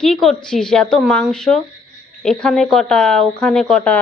কি করছিস? এত মাংস, এখানে কটা ওখানে কটা,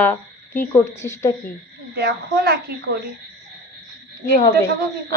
কি করছিসটা কি? দেখো না কি করি। কি হবে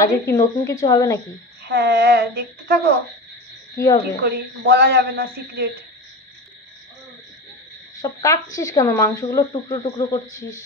আজকে? কি নতুন কিছু হবে নাকি? হ্যাঁ, দেখতে থাকো কি হবে? কি করি, বলা যাবে না, সিক্রেট। সব কাটছিস কেন? মাংসগুলো টুকরো টুকরো করছিস।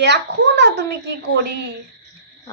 দেখো না তুমি কি করি।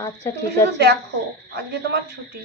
আচ্ছা তুমি ঠিক শুধু আছে। দেখো, আজকে তোমার ছুটি।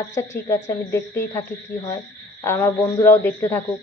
আচ্ছা ঠিক আছে, আমি দেখতেই থাকি কি হয়, আর আমার বন্ধুরাও দেখতে থাকুক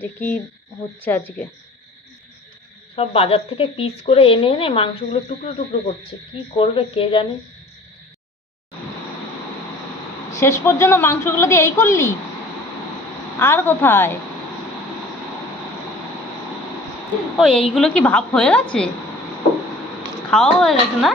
যে কি হচ্ছে আজকে। সব বাজার থেকে পিস করে এনে এনে মাংসগুলো টুকরো টুকরো করছে, কি করবে কে জানে। শেষ পর্যন্ত মাংসগুলো দিয়ে এই করলি? আর কোথায়? ও, এইগুলো কি ভাপ হয়ে গেছে? খাওয়া হয়ে গেছে না?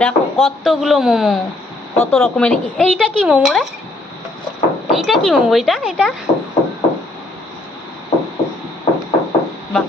দেখো কতগুলো মোমো, কত রকমের। এইটা কি মোমো রে? এইটা কি মোমো? এটা এটা বাহ,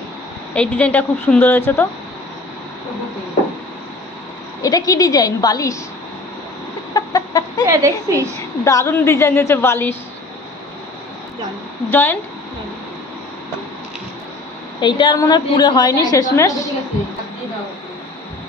এই ডিজাইনটা খুব সুন্দর হয়েছে তো। এটা কি ডিজাইন? বালিশ? দেখছিস? দারুণ ডিজাইন হয়েছে, বালিশ জয়েন্ট। এইটা আর মনে হয় পুরে হয়নি শেষমেশ।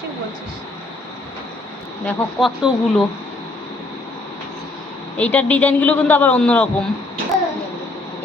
ঠিক বলছিস। দেখো কতগুলো। এইটার ডিজাইনগুলো কিন্তু আবার অন্যরকম।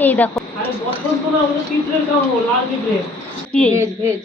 এই দেখো, কি ভেজ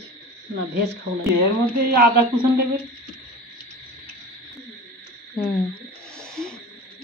না, ভেজ খাও না, এর মধ্যে আদা কুচন দেবে।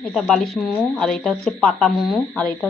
এটা বালিশ মোমো, আর এটা হচ্ছে পাতা মোমো, আর এটা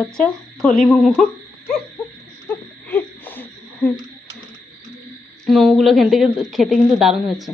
হচ্ছে থলি মোমো। মোমোগুলো খেতে কিন্তু দারুণ হয়েছে।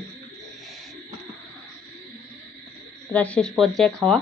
প্রায় শেষ পর্যায়ে খাওয়া।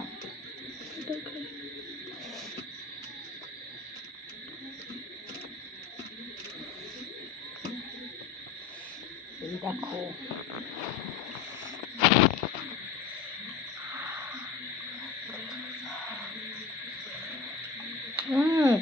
দেখো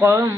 গরম।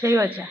সেই হয়েছে।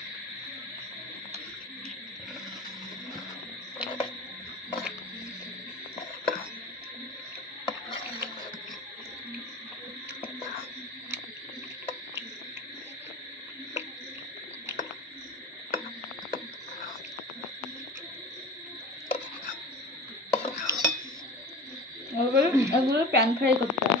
ওগুলো প্যান ফ্রাই করতে হয়।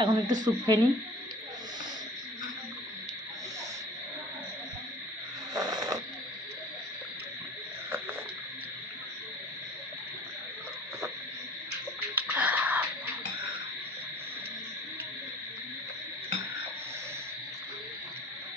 এখন একটু স্যুপ খেয়ে নিই।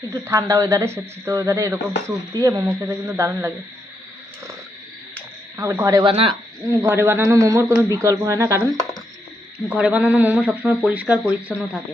একটু ঠান্ডা ওয়েদারে এসেছি তো, ওয়েদারে এরকম স্যুপ দিয়ে মোমো খেতে কিন্তু দারুণ লাগে। আর ঘরে বানানো মোমোর কোনো বিকল্প হয় না, কারণ ঘরে বানানো মোমো সবসময় পরিষ্কার পরিচ্ছন্ন থাকে।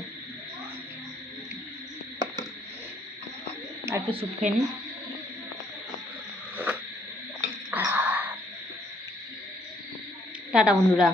আর একটু স্যুপ খেয়ে নিই। টাটা বন্ধুরা।